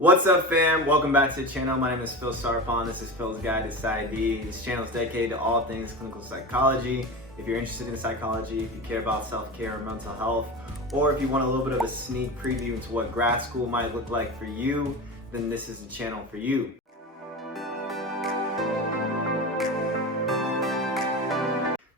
What's up, fam? Welcome back to the channel. My name is Phil Sarpon. This is Phil's Guide to PsyD. This channel is dedicated to all things clinical psychology. If you're interested in psychology, if you care about self-care or mental health, or if you want a little bit of a sneak preview into what grad school might look like for you, then this is the channel for you.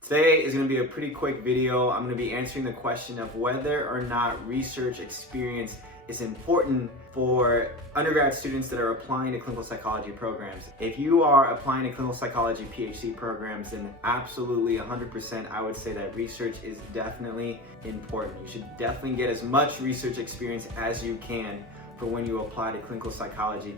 Today is going to be a pretty quick video. I'm going to be answering the question of whether or not research experience is important for undergrad students that are applying to clinical psychology programs. If you are applying to clinical psychology PhD programs, then absolutely 100% I would say that research is definitely important. You should definitely get as much research experience as you can for when you apply to clinical psychology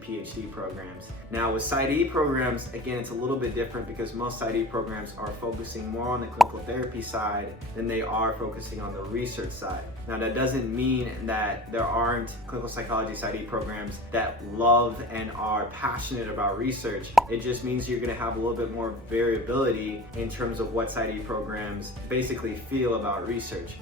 PhD programs. Now with PsyD programs, again, it's a little bit different because most PsyD programs are focusing more on the clinical therapy side than they are focusing on the research side. Now that doesn't mean that there aren't clinical psychology PsyD programs that love and are passionate about research. It just means you're gonna have a little bit more variability in terms of what PsyD programs basically feel about research.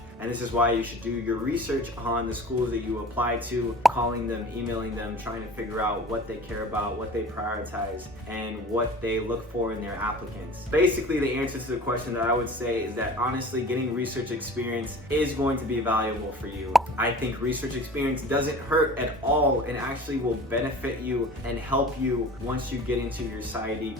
And this is why you should do your research on the schools that you apply to, calling them, emailing them, trying to figure out what they care about, what they prioritize, and what they look for in their applicants. Basically, the answer to the question that I would say is that honestly, getting research experience is going to be valuable for you. I think research experience doesn't hurt at all and actually will benefit you and help you once you get into your PsyD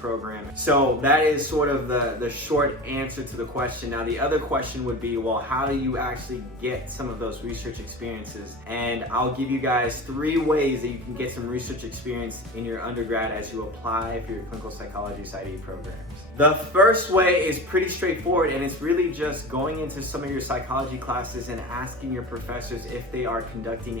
program. So that is sort of the short answer to the question. Now the other question would be, well, how do you actually get some of those research experiences? And I'll give you guys 3 ways that you can get some research experience in your undergrad as you apply for your clinical psychology PsyD programs. The first way is pretty straightforward, and it's really just going into some of your psychology classes and asking your professors if they are conducting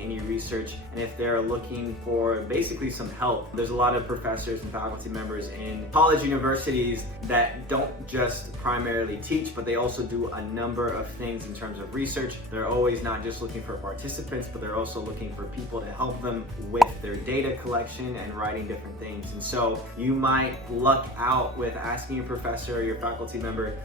any research and if they're looking for basically some help. There's a lot of professors and faculty members in college universities that don't just primarily teach, but they also do a number of things in terms of research. They're always not just looking for participants, but they're also looking for people to help them with their data collection and writing different things. And so you might luck out with asking your professor or your faculty member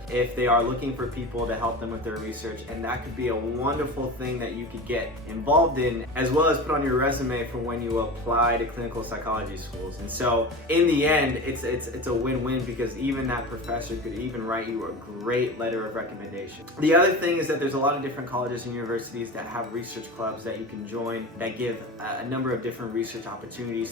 if they are looking for people to help them with their research, and that could be a wonderful thing that you could get involved in, as well as put on your resume for when you apply to clinical psychology schools. And so in the end, it's a win-win because even that professor could even write you a great letter of recommendation. The other thing is that there's a lot of different colleges and universities that have research clubs that you can join that give a number of different research opportunities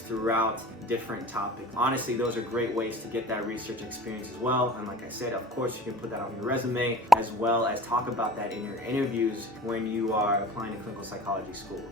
throughout different topics. Honestly, those are great ways to get that research experience as well. And like I said, of course, you can put that on your resume as well as talk about that in your interviews when you are applying to clinical psychology schools.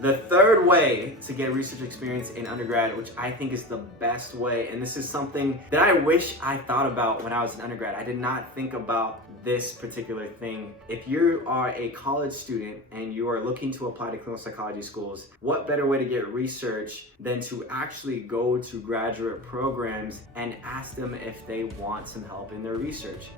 The third way to get research experience in undergrad, which I think is the best way, and this is something that I wish I thought about when I was an undergrad. I did not think about this particular thing. If you are a college student and you are looking to apply to clinical psychology schools, what better way to get research than to actually go to graduate programs and ask them if they want some help in their research.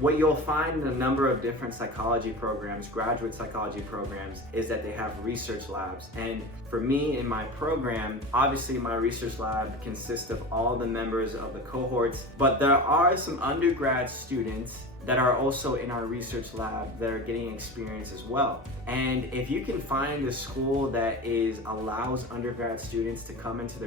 What you'll find in a number of different psychology programs, graduate psychology programs, is that they have research labs. And for me in my program, obviously my research lab consists of all the members of the cohorts, but there are some undergrad students that are also in our research lab that are getting experience as well. And if you can find a school that allows undergrad students to come into the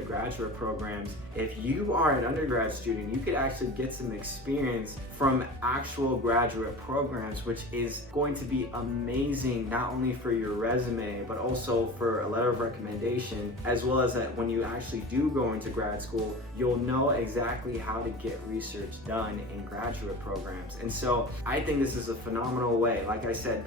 graduate programs, if you are an undergrad student, you could actually get some experience from actual graduate programs, which is going to be amazing, not only for your resume, but also for a letter of recommendation, as well as that when you actually do go into grad school, you'll know exactly how to get research done in graduate programs. And so I think this is a phenomenal way. Like I said,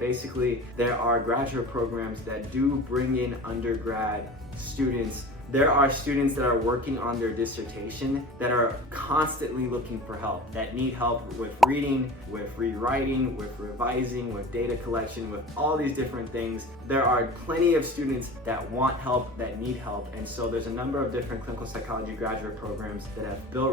basically there are graduate programs that do bring in undergrad students. There are students that are working on their dissertation that are constantly looking for help, that need help with reading, with rewriting, with revising, with data collection, with all these different things. There are plenty of students that want help, that need help. And so there's a number of different clinical psychology graduate programs that have built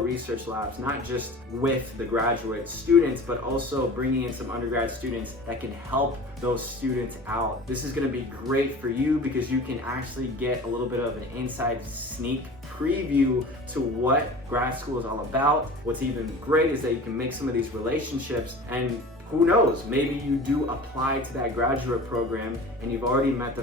research labs, not just with the graduate students, but also bringing in some undergrad students that can help those students out. This is going to be great for you because you can actually get a little bit of an inside sneak preview to what grad school is all about. What's even great is that you can make some of these relationships and who knows, maybe you do apply to that graduate program and you've already met the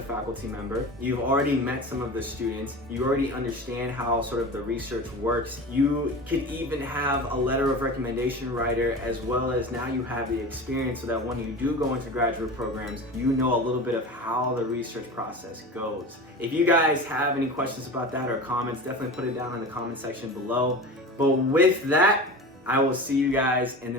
faculty member, you've already met some of the students, you already understand how sort of the research works. You could even have a letter of recommendation writer, as well as now you have the experience so that when you do go into graduate programs, you know a little bit of how the research process goes. If you guys have any questions about that or comments, definitely put it down in the comment section below. But with that, I will see you guys in the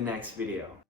next video.